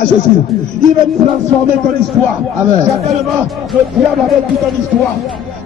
à Jésus. Il veut transformer ton histoire. Certainement, le diable avait toute ton histoire.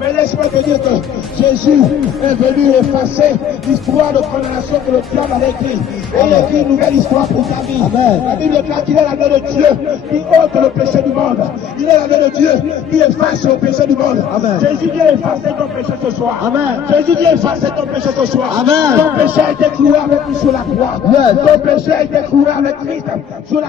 Mais laisse-moi te dire que Jésus est venu effacer l'histoire de condamnation que le diable avait écrit. Et il a écrit une nouvelle histoire pour ta vie. La Bible déclare qu'il est la main de Dieu qui ôte le péché du monde. Il est la main de Dieu qui efface le péché du monde. Jésus vient effacer ton péché ce soir. Jésus vient effacer ton péché ce soir. Ton péché a été cloué avec lui sur la croix. Ton péché a été cloué avec Christ sur la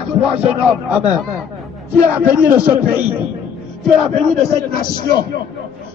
croix, jeune homme. Tu es l'avenir de ce pays. Tu es l'avenir de cette nation.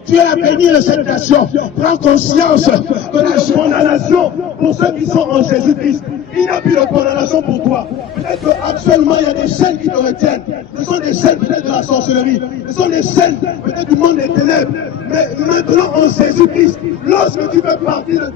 Tu es l'avenir de cette nation. Prends conscience de la condamnation pour ceux qui sont en Jésus-Christ. Il n'y a plus de condamnation pour toi. Peut-être qu'actuellement il y a des chaînes qui te retiennent. Ce sont des chaînes peut-être de la sorcellerie. Ce sont des chaînes peut-être du monde des ténèbres. Mais maintenant en Jésus-Christ, lorsque tu fais partie de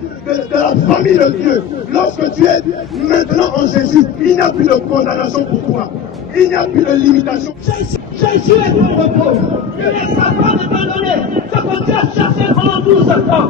la famille de Dieu, lorsque tu es maintenant en Jésus, il n'y a plus de condamnation pour toi. Il n'y a plus de limitation. Jésus est ton repos. Ne laisse pas de t'abandonner. Ce que tu as cherché pendant 12 ans.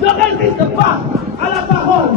Ne résiste pas à la parole.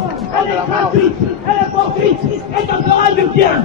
Elle est gratuite, elle est fortuite et te fera du bien.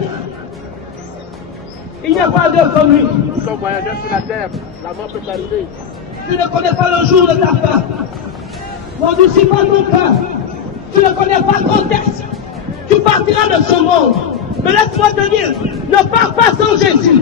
Il n'y a pas d'heure comme lui. Nous sommes voyageurs sur la terre. La mort peut arriver. Tu ne connais pas le jour de ta fin. N'endurcis pas ton cœur. Tu ne connais pas le contexte. Tu partiras de ce monde. Mais laisse-moi te dire, ne pars pas sans Jésus.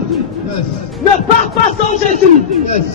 Ne pars pas sans Jésus.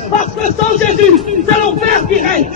Parce que sans Jésus, c'est l'enfer qui règne.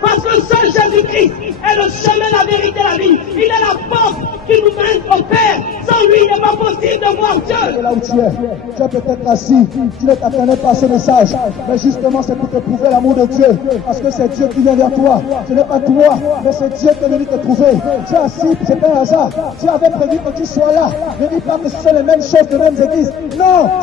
Parce que seul Jésus-Christ est le chemin, la vérité, la vie. Il est la porte qui nous mène au Père. Sans lui, il n'est pas possible de voir Dieu. Là où tu es peut-être assis, tu ne t'attendais pas à ce message. Mais justement, c'est pour te prouver l'amour de Dieu. Parce que c'est Dieu qui vient vers toi. Ce n'est pas toi, mais c'est Dieu qui est venu te trouver. Tu es assis, c'est pas un hasard. Dieu avait prévu que tu sois là. Ne dis pas que ce sont les mêmes choses, les mêmes églises. Non,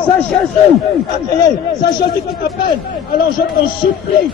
c'est Jésus qui t'a créé. C'est Jésus qui t'appelle. Alors je t'en supplie.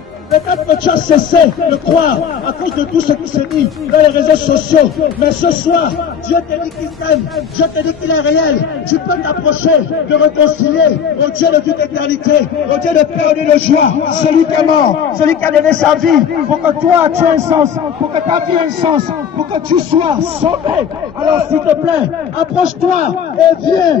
Peut-être que tu as cessé de croire à cause de tout ce qui se dit dans les réseaux sociaux. Mais ce soir, Dieu te dit qu'il t'aime. Dieu te dit qu'il est réel. Tu peux t'approcher, te réconcilier au Dieu de toute éternité, au Dieu de paix et de joie. Celui qui est mort, celui qui a donné sa vie pour que toi tu aies un sens, pour que ta vie ait un sens, pour que tu sois sauvé. Alors s'il te plaît, approche-toi et viens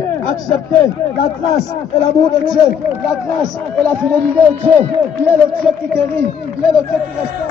accepter la grâce et l'amour de Dieu, la grâce et la fidélité de Dieu. Il est le Dieu qui guérit. Il est le Dieu qui restaure.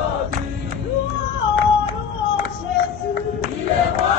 Aujourd'hui, louons Jésus, il est roi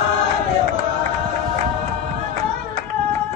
des rois,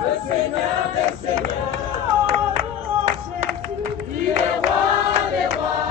le Seigneur des seigneurs. Louons Jésus, il est roi des rois,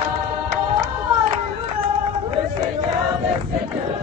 le Seigneur des seigneurs.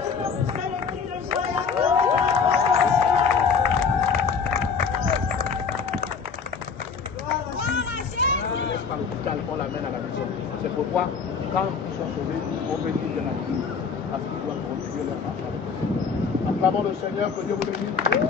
On l'amène à la maison. C'est pourquoi, quand ils sont sauvés, on peut dire de la vie. Parce qu'ils doivent continuer leur marche avec le Seigneur. Acclamons le Seigneur, que Dieu vous bénisse. On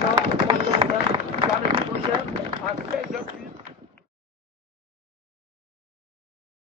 chante, on chante, on chante, on chante, à 16h.